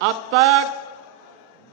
अब तक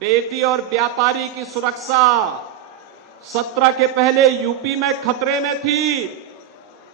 बेटी और व्यापारी की सुरक्षा 17 के पहले यूपी में खतरे में थी,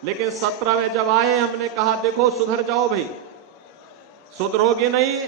लेकिन 17 में जब आए हमने कहा देखो सुधर जाओ भाई, सुधरोगे नहीं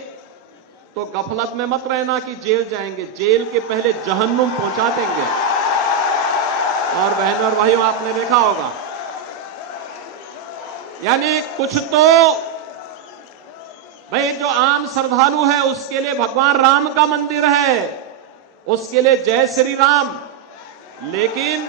तो गफलत में मत रहना कि जेल जाएंगे, जेल के पहले जहन्नुम पहुंचा देंगे। और बहनों और भाइयों आपने देखा होगा, यानी कुछ तो भाई जो आम श्रद्धालु है उसके लिए भगवान राम का मंदिर है, उसके लिए जय श्री राम, लेकिन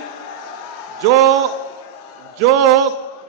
जो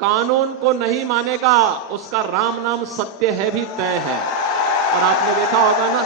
कानून को नहीं मानेगा उसका राम नाम सत्य है भी तय है। और आपने देखा होगा ना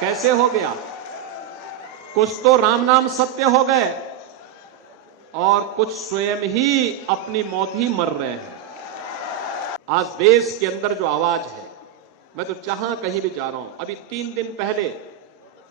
कैसे हो गया, कुछ तो राम नाम सत्य हो गए और कुछ स्वयं ही अपनी मौत ही मर रहे हैं। आज देश के अंदर जो आवाज है, मैं तो जहां कहीं भी जा रहा हूं, अभी 3 दिन पहले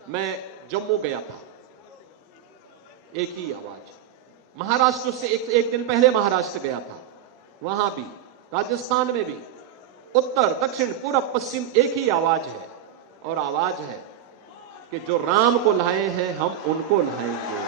मैं जम्मू गया था, एक ही आवाज, महाराष्ट्र से एक दिन पहले महाराष्ट्र गया था, वहां भी, राजस्थान में भी, उत्तर दक्षिण पूरब पश्चिम एक ही आवाज है, और आवाज है कि जो राम को लाए हैं हम उनको लाएंगे।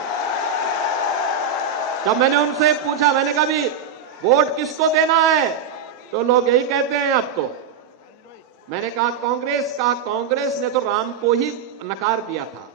जब मैंने उनसे पूछा, मैंने कहा भी वोट किसको देना है, तो लोग यही कहते हैं अब तो। मैंने कहा कांग्रेस ने तो राम को ही नकार दिया था,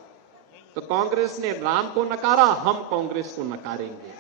तो कांग्रेस ने राम को नकारा, हम कांग्रेस को नकारेंगे।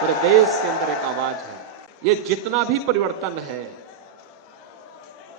पूरे देश के अंदर एक आवाज है। ये जितना भी परिवर्तन है,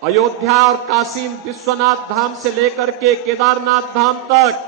अयोध्या और काशी विश्वनाथ धाम से लेकर के केदारनाथ धाम तक,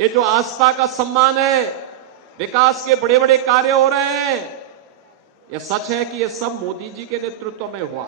ये जो आस्था का सम्मान है, विकास के बड़े बड़े कार्य हो रहे हैं, यह सच है कि यह सब मोदी जी के नेतृत्व में हुआ,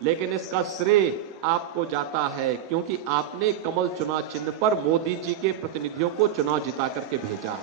लेकिन इसका श्रेय आपको जाता है क्योंकि आपने कमल चुनाव चिन्ह पर मोदी जी के प्रतिनिधियों को चुनाव जिता करके भेजा।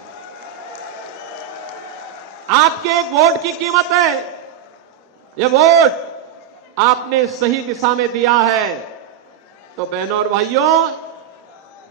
आपके एक वोट की कीमत है, यह वोट आपने सही दिशा में दिया है, तो बहनों और भाइयों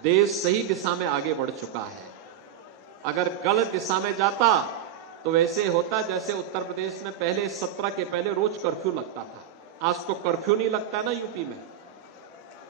देश सही दिशा में आगे बढ़ चुका है। अगर गलत दिशा में जाता तो वैसे होता जैसे उत्तर प्रदेश में पहले 17 के पहले रोज कर्फ्यू लगता था, आज तो कर्फ्यू नहीं लगता ना यूपी में।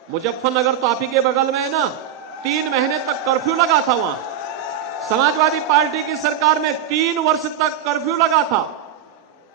मुजफ्फरनगर तो आप ही के बगल में है ना, 3 महीने तक कर्फ्यू लगा था वहां, समाजवादी पार्टी की सरकार में 3 वर्ष तक कर्फ्यू लगा था।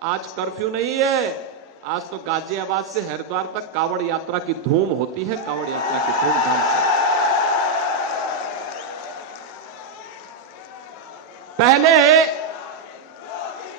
आज कर्फ्यू नहीं है, आज तो गाजियाबाद से हरिद्वार तक कावड़ यात्रा की धूम होती है, कावड़ यात्रा की धूमधाम से।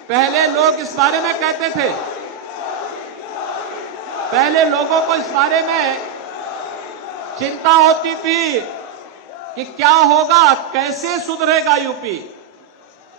पहले लोग इस बारे में कहते थे, पहले लोगों को इस बारे में चिंता होती थी कि क्या होगा, कैसे सुधरेगा यूपी।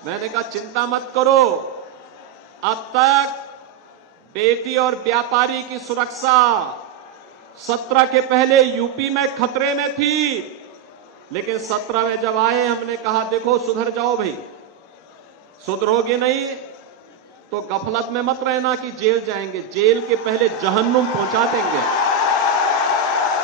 मैंने कहा चिंता मत करो, अब तक बेटी और व्यापारी की सुरक्षा 17 के पहले यूपी में खतरे में थी, लेकिन 17 में जब आए हमने कहा देखो सुधर जाओ भाई, सुधरोगे नहीं तो गफलत में मत रहना कि जेल जाएंगे, जेल के पहले जहन्नुम पहुंचा देंगे।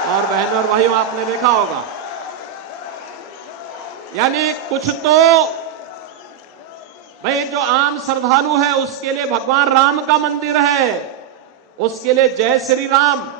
और बहनों और भाइयों आपने देखा होगा, यानी कुछ तो भाई जो आम श्रद्धालु है उसके लिए भगवान राम का मंदिर है, उसके लिए जय श्री राम,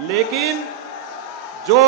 लेकिन जो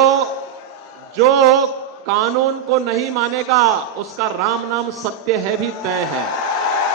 कानून को नहीं मानेगा उसका राम नाम सत्य है भी तय है।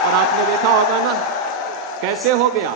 और आपने देखा होगा ना कैसे हो गया,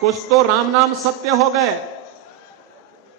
कुछ तो राम नाम सत्य हो गए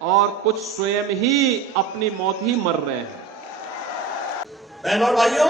और कुछ स्वयं ही अपनी मौत ही मर रहे हैं। बहनों और भाइयों,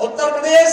उत्तर प्रदेश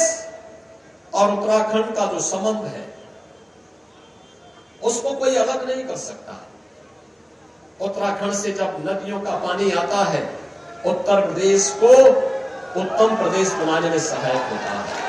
और उत्तराखंड का जो संबंध है उसको कोई अलग नहीं कर सकता। उत्तराखंड से जब नदियों का पानी आता है, उत्तर प्रदेश को उत्तम प्रदेश बनाने में सहायक होता है।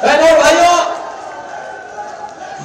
बहनों और भाइयों,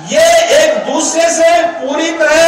ये एक दूसरे से पूरी तरह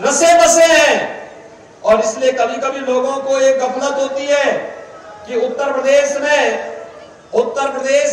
रसे बसे हैं और इसलिए कभी कभी लोगों को एक गफलत होती है कि उत्तर प्रदेश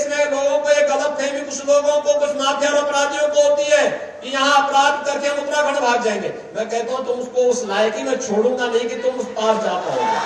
में लोगों को एक गलतफहमी, कुछ लोगों को, कुछ माफिया अपराधियों को होती है कि यहां अपराध करके हम उत्तराखंड भाग जाएंगे। मैं कहता हूं तुम उसको उस लायकी में छोड़ूंगा नहीं कि तुम उस पार जा पाओगे,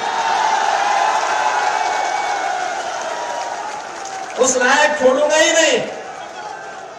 उस लायक छोड़ूंगा ही नहीं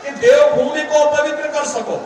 कि देवभूमि को अपवित्र कर सको।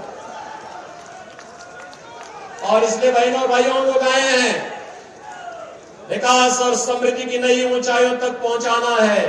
और इसलिए बहनों और भाइयों को गाए हैं, विकास और समृद्धि की नई ऊंचाइयों तक पहुंचाना है।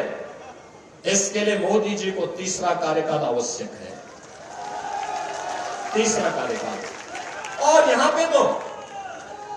इसके लिए मोदी जी को तीसरा कार्यकाल आवश्यक है, तीसरा कार्यकाल। और यहां पे तो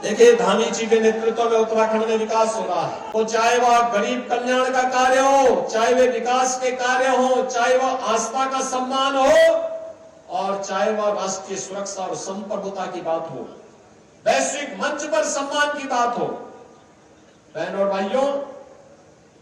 देखिए, धामी जी के नेतृत्व में उत्तराखंड में विकास हो रहा है। तो चाहे वह गरीब कल्याण का कार्य हो, चाहे वे विकास के कार्य हो, चाहे वह आस्था का सम्मान हो, और चाहे वह राष्ट्रीय सुरक्षा और संप्रभुता की बात हो, वैश्विक मंच पर सम्मान की बात हो। बहनों और भाइयों,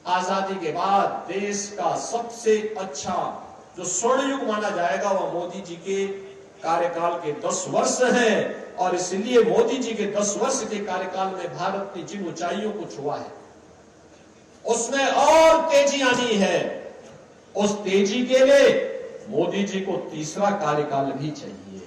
आजादी के बाद देश का सबसे अच्छा जो स्वर्ण युग माना जाएगा वह मोदी जी के कार्यकाल के 10 वर्ष हैं। और इसलिए मोदी जी के 10 वर्ष के कार्यकाल में भारत ने जिन ऊंचाइयों को छुआ है उसमें और तेजी आनी है। उस तेजी के लिए मोदी जी को तीसरा कार्यकाल भी चाहिए,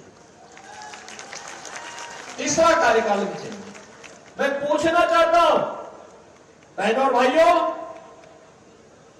तीसरा कार्यकाल भी चाहिए। मैं पूछना चाहता हूं बहनों और भाइयों,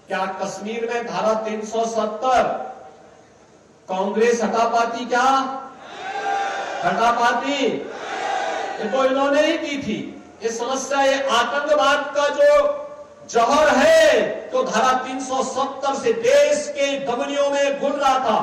क्या कश्मीर में धारा 370 कांग्रेस हटा पाती? क्या हटा पाती? ये तो इन्होंने ही दी थी। ये समस्या, ये आतंकवाद का जो जहर है तो धारा 370 से देश के धमनियों में घुल रहा था,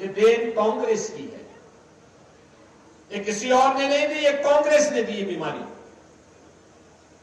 ये देन कांग्रेस की है। ये किसी और ने नहीं दी, ये कांग्रेस ने दी ये बीमारी।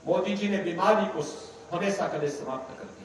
मोदी जी ने बीमारी को हमेशा के लिए समाप्त कर दिया।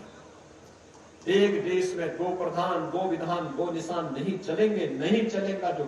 एक देश में 2 प्रधान, 2 विधान, 2 निशान नहीं चलेंगे, नहीं चलेगा जो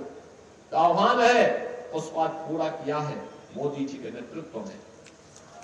आह्वान है उस बात पूरा किया है मोदी जी के नेतृत्व में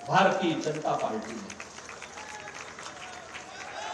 भारतीय जनता पार्टी ने।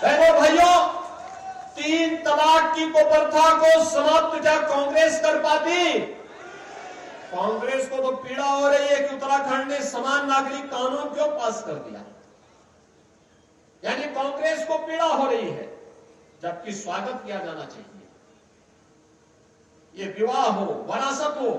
बहनों भाइयों, 3 तलाक की कुप्रथा को समाप्त क्या कांग्रेस कर पाती? कांग्रेस को तो पीड़ा हो रही है कि उत्तराखंड ने समान नागरिक कानून क्यों पास कर दिया। यानी कांग्रेस को पीड़ा हो रही है, जबकि स्वागत किया जाना चाहिए। ये विवाह हो, वरासत हो,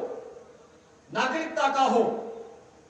नागरिकता का हो,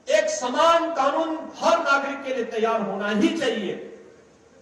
एक समान कानून हर नागरिक के लिए तैयार होना ही चाहिए।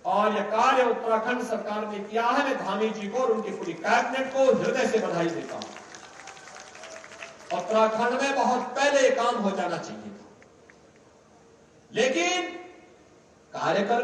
और यह कार्य उत्तराखंड सरकार ने किया है। मैं धामी जी को और उनकी पूरी कैबिनेट को हृदय से बधाई देता हूं। उत्तराखंड में बहुत पहले काम हो जाना चाहिए था, लेकिन कार्यक्रम